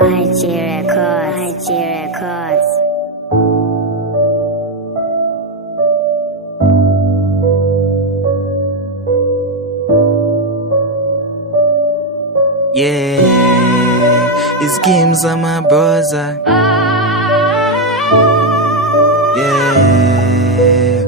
YG Records, YG Records. Yeah, it's games on my brother. Yeah,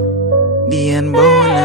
Dian Bona.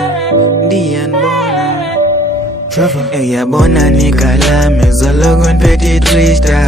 Trevor. Eya bona nikalame zologon petit trista.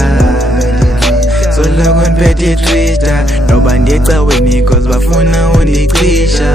Zologon petit trista. Nobody caweni cause bafuna undikrisha.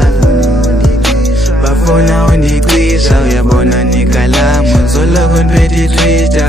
Bafuna undikrisha. Eya bona nikalame zologon petit trista.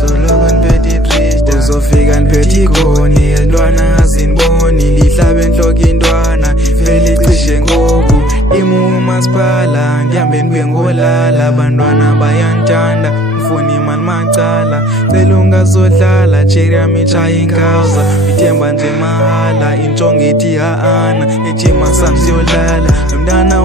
Zologon petit trista. Uzofika niphethi khoni intwana aziniboni lihlabe enhloko intwana vele cishe ngoku imu masipala ndihambe ndibuye ngolala abantwana bayantanda mfuni imali macala cela ungazodlala cherry yami itshaya inkawuza ithemba nje mahala intsongo ithi ha-ana ethi masam siyolala nomntana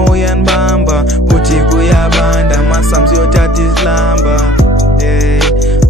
uyanibamba uthi kuyabanda masam siyothatha isilamba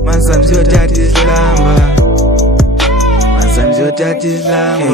masam siyothatha isilamba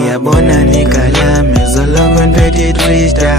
Eyabona nikalame zologon petit trista.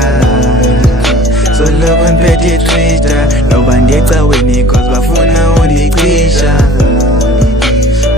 Zologon petit trista. Nobody caweni cause bafuna undikrisha.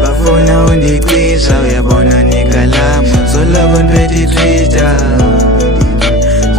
Bafuna undikrisha. Eyabona nikalame zologon petit trista.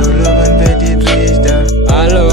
Zologon petit trista. Hello,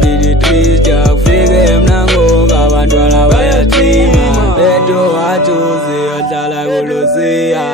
petit trista. Kufike mnangoka abantwana bayathima bethu wathuzi yodlala kulosiya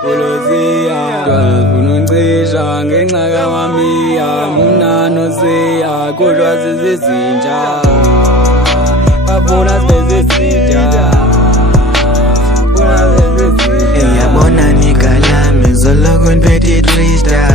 funa uncisha ngenxa kamamiya umnano siya kodwa sizizintsha bafuna sibezizintsha Eyabona nikalame zologon petit trista.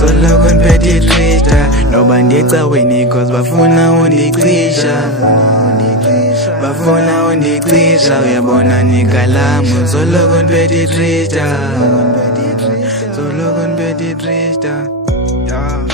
Zologon petit trista. Nobody caweni cause bafuna undikrisha. Bafuna undikrisha. Uyabona nikalame zologon petit trista. Zologon petit trista. Yeah,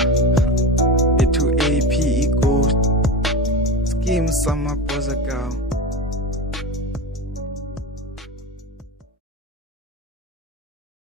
the 2AP equals schemes sama posa girl.